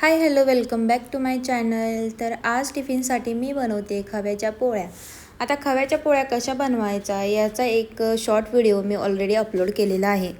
High hello welcome back to my channel. तर आज टिफिनसाठी मी बनवते खव्याच्या पोळ्या. आता खव्याच्या पोळ्या कशा बनवायचा याचा एक शॉर्ट व्हिडिओ मी ऑलरेडी अपलोड केलेला आहे.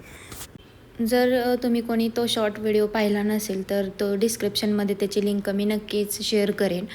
जर तुम्ही कोणी तो शॉर्ट व्हिडिओ पाहिला नसेल तर तो डिस्क्रिप्शनमध्ये त्याची लिंक मी नक्कीच शेअर करेन.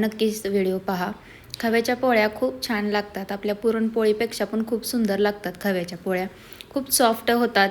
नक्कीच व्हिडिओ पहा. खव्याच्या पोळ्या खूप छान लागतात. आपल्या पुरणपोळीपेक्षा पण खूप सुंदर लागतात खव्याच्या पोळ्या. खूप सॉफ्ट होतात.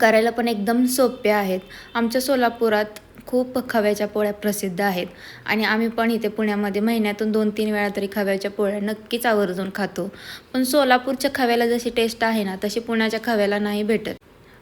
करायला पण एकदम सोप्या आहेत. आमच्या सोलापुरात खूप खव्याच्या पोळ्या प्रसिद्ध आहेत आणि आम्ही पण इथे पुण्यामध्ये महिन्यातून 2-3 वेळा तरी खव्याच्या पोळ्या नक्कीच आवर्जून खातो. पण सोलापूरच्या खव्याला जशी टेस्ट आहे ना तशी पुण्याच्या खव्याला नाही भेटत.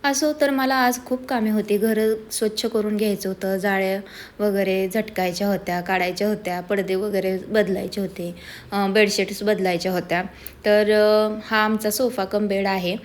असो तर मला आज खूप कामे होती. घरं स्वच्छ करून घ्यायचं होतं. जाळ्या वगैरे झटकायच्या होत्या, काढायच्या होत्या, पडदे वगैरे बदलायचे होते, बेडशीट्स बदलायच्या होत्या. तर हा आमचा सोफा कम बेड आहे.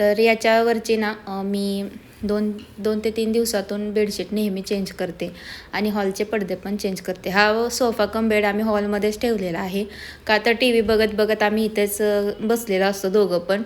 तर याच्यावरची ना मी 2 ते 3 दिवसातून बेडशीट नेहमी चेंज करते आणि हॉलचे पडदे पण चेंज करते. हा सोफा कम बेड आम्ही हॉलमध्येच ठेवलेला आहे. का तर टी व्ही बघत बघत आम्ही इथेच बसलेलो असतो दोघं पण.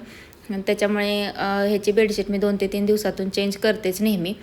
त्याच्यामुळे ह्याची बेडशीट मी 2 ते 3 दिवसातून चेंज करतेच नेहमी.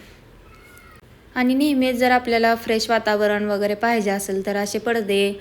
आणि नेहमीच जर आपल्याला फ्रेश वातावरण वगैरे पाहिजे असेल तर असे पडदे,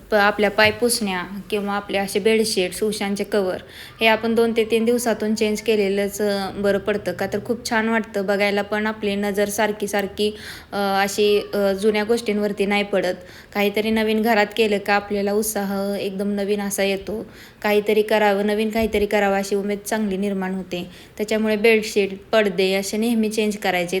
आपल्या पाय पुसण्या किंवा आपले असे बेडशीट्स, उशांचे कवर हे आपण 2 ते 3 दिवसातून चेंज केलेलंच बरं पडतं. का तर खूप छान वाटतं बघायला पण. आपली नजर सारखी सारखी अशी जुन्या गोष्टींवरती नाही पडत. काहीतरी नवीन घरात केलं का आपल्याला उत्साह एकदम नवीन असा येतो. काहीतरी करावं, नवीन काहीतरी करावं अशी उमेद चांगली निर्माण होते. त्याच्यामुळे बेडशीट, पडदे असे नेहमी चेंज करायचे.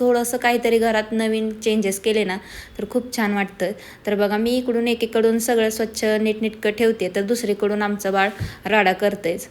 थोडंसं काहीतरी घरात नवीन चेंजेस केले ना तर खूप छान वाटतं. तर बघा मी इकडून एकीकडून सगळं स्वच्छ नीटनेटकं ठेवते तर दुसरीकडून आमचं बाळ राडा करतंयच.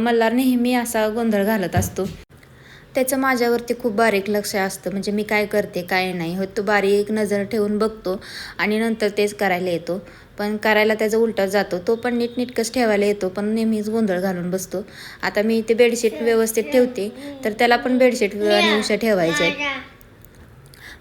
मल्हार नेहमी असा गोंधळ घालत असतो. त्याचं माझ्यावरती खूप बारीक लक्ष असतं. म्हणजे मी काय करते काय नाही हो तो बारीक नजर ठेवून बघतो आणि नंतर तेच करायला येतो. पण करायला त्याचं उलटं जातो. तो पण नीटनेटकंच ठेवायला येतो पण नेहमीच गोंधळ घालून बसतो. आता मी ते बेडशीट व्यवस्थित ठेवते तर त्याला पण बेडशीट आणि उशा ठेवायचे आहेत.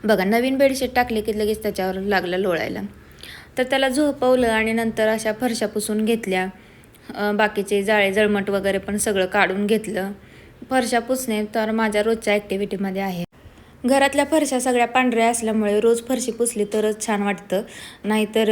बघा नवीन बेडशीट टाकली की लगेच त्याच्यावर लागलं लोळायला. तर त्याला झोपवलं आणि नंतर अशा फरशा पुसून घेतल्या. बाकीचे जाळे जळमट वगैरे पण सगळं काढून घेतलं. फरशा पुसणे तर माझ्या रोजच्या ॲक्टिव्हिटीमध्ये आहे. घरातल्या फरशा सगळ्या पांढऱ्या असल्यामुळे रोज फरशी पुसली तरच छान वाटतं. नाहीतर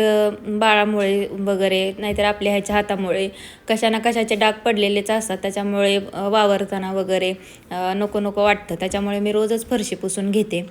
बाळामुळे वगैरे नाहीतर आपल्या ह्याच्या हातामुळे कशा ना कशाचे डाग पडलेलेच असतात. त्याच्यामुळे वावरताना वगैरे नको नको वाटतं. त्याच्यामुळे मी रोजच फरशी पुसून घेते.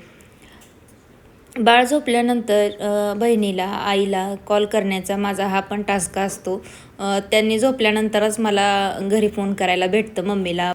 बाळ झोपल्यानंतर बहिणीला, आईला कॉल करण्याचा माझा हा पण टास्क असतो. त्यांनी झोपल्यानंतरच मला घरी फोन करायला भेटतं मम्मीला.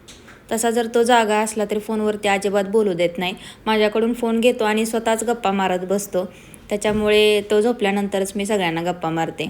तसा जर तो जागा असला तरी फोनवरती अजिबात बोलू देत नाही. माझ्याकडून फोन घेतो आणि स्वतःच गप्पा मारत बसतो. त्याच्यामुळे तो झोपल्यानंतरच मी सगळ्यांना गप्पा मारते.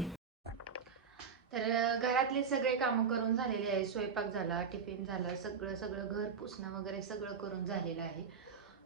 तर घरातले सगळे कामं करून झालेले आहे. स्वयंपाक झाला, टिफिन झालं, सगळं सगळं घर पुसणं वगैरे सगळं करून झालेलं आहे.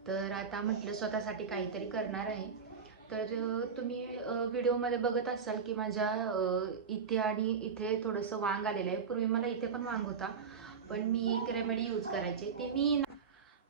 तर आता म्हटलं स्वतःसाठी काहीतरी करणार आहे. तर तुम्ही व्हिडिओमध्ये बघत असाल की माझ्या इथे आणि इथे थोडंसं वांग आलेलं आहे. पूर्वी मला इथे पण वांग होता पण मी एक रेमेडी यूज करायचे ते मी.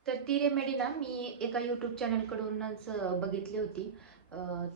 तर ती रेमेडी ना मी एका यूट्यूब चॅनलकडूनच बघितली होती.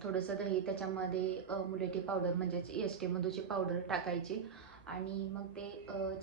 थोडंसं दही त्याच्यामध्ये मुलेठी पावडर म्हणजेच EST मधूची पावडर टाकायची आणि मग ते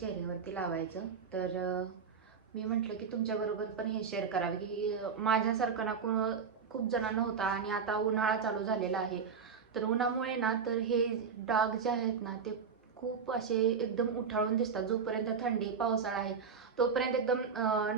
चेहऱ्यावरती लावायचं. तर मी म्हटलं की तुमच्याबरोबर पण हे शेअर करावे की माझ्यासारखं ना खूप जणांना होता आणि आता उन्हाळा चालू झालेला आहे. तर उन्हामुळे ना तर हे डाग जे आहेत ना ते खूप असे एकदम उठाळून दिसतात. जोपर्यंत थंडी पावसाळा आहे तोपर्यंत एकदम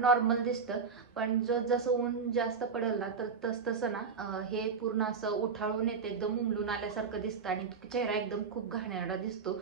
नॉर्मल दिसतं. पण जसं ऊन जास्त पडेल ना तर तसं ना हे पूर्ण असं उठाळून येते, एकदम उमलून आल्यासारखं दिसतं आणि चेहरा एकदम खूप घाणेरडा दिसतो.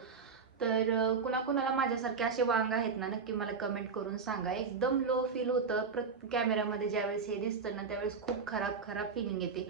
तर कुणाकुणाला माझ्यासारखे असे वांग आहेत ना नक्की मला कमेंट करून सांगा. एकदम लो फील होतं कॅमेरामध्ये ज्यावेळेस हे दिसतं ना त्यावेळेस खूप खराब खराब फिलिंग येते.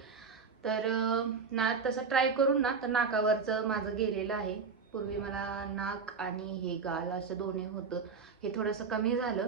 तर ना तसं ट्राय करून ना तर नाकावरचं माझं गेलेलं आहे. पूर्वी मला नाक आणि हे गाल असं दोन्ही होतं. हे थोडंसं कमी झालं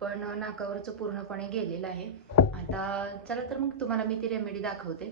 पण नाकावरचं पूर्णपणे गेलेलं आहे. आता चला तर मग तुम्हाला मी ती रेमेडी दाखवते.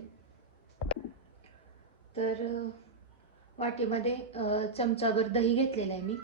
तर वाटीमध्ये चमचाभर दही घेतलेलं आहे मी.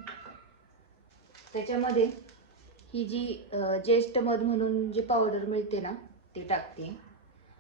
त्याच्यामध्ये ही जी ज्येष्ठ मध म्हणून जी पावडर मिळते ना ती टाकते.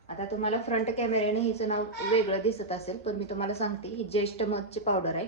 आता तुम्हाला फ्रंट कॅमेऱ्याने हिचं नाव वेगळं दिसत असेल पण मी तुम्हाला सांगते ही ज्येष्ठ मधची पावडर आहे.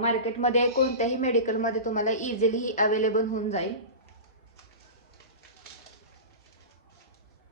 मार्केटमध्ये कोणत्याही मेडिकलमध्ये तुम्हाला इझिली अवेलेबल होऊन जाईल.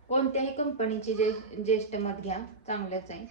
कोणत्याही कंपनीची ज्येष्ठ मध घ्या, चांगलंच आहे.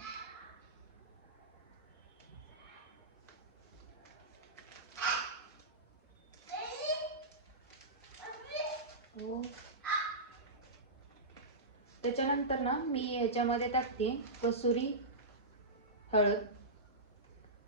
त्याच्यानंतर ना मी ह्याच्यामध्ये टाकते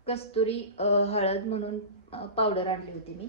कस्तुरी हळद म्हणून पावडर आणली होती मी.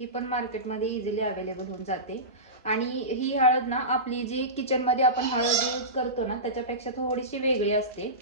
ही पण मार्केटमध्ये इझिली अवेलेबल होऊन जाते. आणि ही हळद ना आपली जी किचनमध्ये आपण हळद यूज करतो ना त्याच्यापेक्षा थोडीशी वेगळी असते.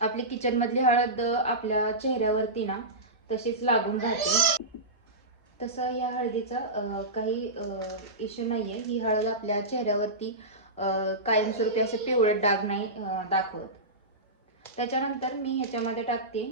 आपली किचनमधली हळद आपल्या चेहऱ्यावरती ना तशीच लागून राहते. तसं या हळदीचा काही इश्यू नाहीये. ही हळद आपल्या चेहऱ्यावरती कायमस्वरूपी असे पिवळे डाग नाही दाखवत. त्याच्यानंतर मी ह्याच्यामध्ये टाकते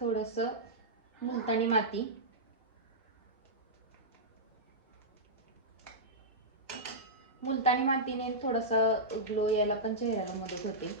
थोडस मुलतानी माती. मुलतानी मातीने थोडासा ग्लो यायला पण चेहऱ्याला मदत होते.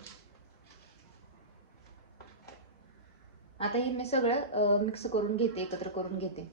आता हे मी सगळं मिक्स करून घेते, एकत्र करून घेते.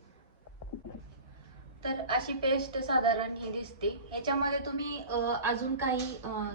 तर अशी पेस्ट साधारण ही दिसते. ह्याच्यामध्ये तुम्ही अजून काही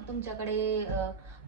तुमच्याकडे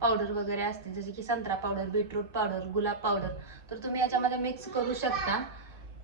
पावडर वगैरे असतील जसे की संत्रा पावडर, बीटरूट पावडर, गुलाब पावडर, तर तुम्ही याच्यामध्ये मिक्स करू शकता.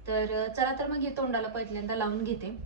तर चला तर मग हे तोंडाला पहिल्यांदा लावून घेते.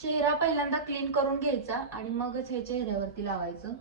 चेहरा पहिल्यांदा क्लीन करून घ्यायचा आणि मगच हे चेहऱ्यावरती लावायचं.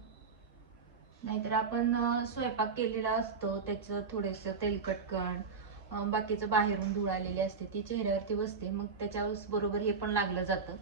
नाहीतर आपण स्वयंपाक केलेला असतो त्याचं थोडंसं तेलकट कण बाकीचं बाहेरून धूळ आलेली असते ती चेहऱ्यावरती बसते, मग त्याच्या बरोबर हे पण लागलं जातं.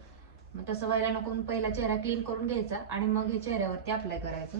मग तसं व्हायला नको, पहिला चेहरा क्लीन करून घ्यायचा आणि मग हे चेहऱ्यावरती अप्लाय करायचं.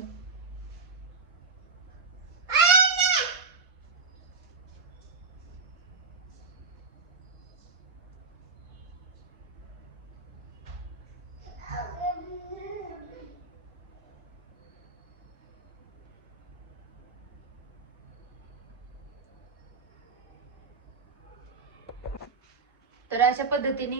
तर अशा पद्धतीने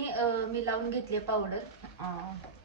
मी लावून घेतली पावडर.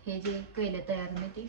हे जे केले तयार मी ती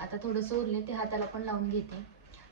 आता थोडंसं उरले ते हाताला पण लावून घेते.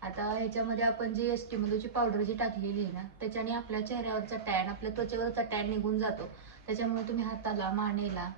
आता ह्याच्यामध्ये आपण जी एस टी मधूची पावडर जी टाकलेली आहे ना त्याच्याने आपल्या चेहऱ्यावरचा टॅन, आपल्या त्वचेवरचा टॅन निघून जातो. त्याच्यामुळे तुम्ही हाताला, मानेला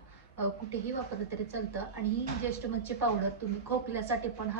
कुठेही वापरलं तरी चालतं. आणि ही ज्येष्ठ मधची पावडर तुम्ही खोकल्यासाठी पण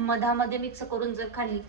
मधामध्ये मिक्स करून जर खाल्ली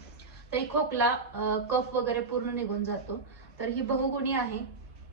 तरी खोकला, कफ वगैरे पूर्ण निघून जातो. तर ही बहुगुणी आहे,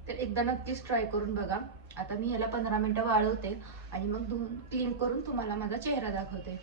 तर एकदा नक्कीच ट्राय करून बघा. आता मी ह्याला 15 मिनिटं वाळवते आणि मग धुवून क्लीन करून तुम्हाला माझा चेहरा दाखवते.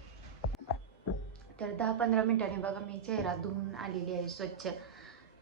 तर 10-15 मिनिटांनी बघा मी चेहरा धुवून आलेली आहे स्वच्छ.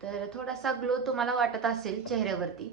तर थोडासा ग्लो तुम्हाला वाटत असेल चेहऱ्यावरती,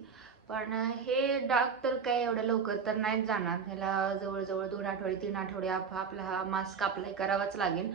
पण हे डाग तर काय एवढ्या लवकर तर नाहीच जाणार. ह्याला जवळजवळ 2 आठवडे 3 आठवडे आपला हा मास्क अप्लाय करावाच लागेल,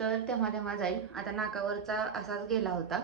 तर तेव्हा जाईल. आता नाकावरचा असाच गेला होता,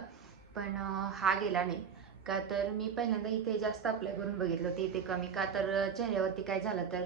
पण हा गेला नाही. का तर मी पहिल्यांदा इथे जास्त अप्लाय करून बघितलं होतं, इथे कमी. का तर चेहऱ्यावरती काय झालं तर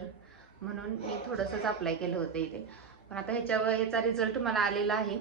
म्हणून मी थोडंसंच अप्लाय केलं होतं इथे. पण आता ह्याचा रिझल्ट मला आलेला आहे.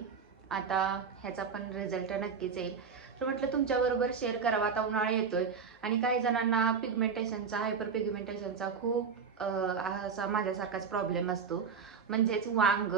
आता ह्याचा पण रिझल्ट नक्कीच येईल. तर म्हटलं तुमच्याबरोबर शेअर करावा. आता उन्हाळा येतोय आणि काही जणांना पिगमेंटेशनचा, हायपर पिगमेंटेशनचा खूप असा माझ्यासारखाच प्रॉब्लेम असतो, म्हणजेच वांग.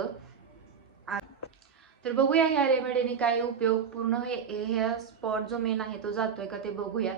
तर बघूया ह्या रेमेडीने काय उपयोग, पूर्ण हे स्पॉट जो मेन आहे तो जातोय का ते बघूया.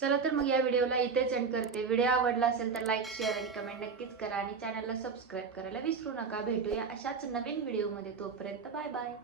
चला तर मग या व्हिडिओला इथेच एंड करते. व्हिडिओ आवडला असेल तर लाईक, शेअर आणि कमेंट नक्कीच करा आणि चॅनलला सबस्क्राईब करायला विसरू नका. भेटूया अशाच नवीन व्हिडिओमध्ये, तोपर्यंत बाय बाय.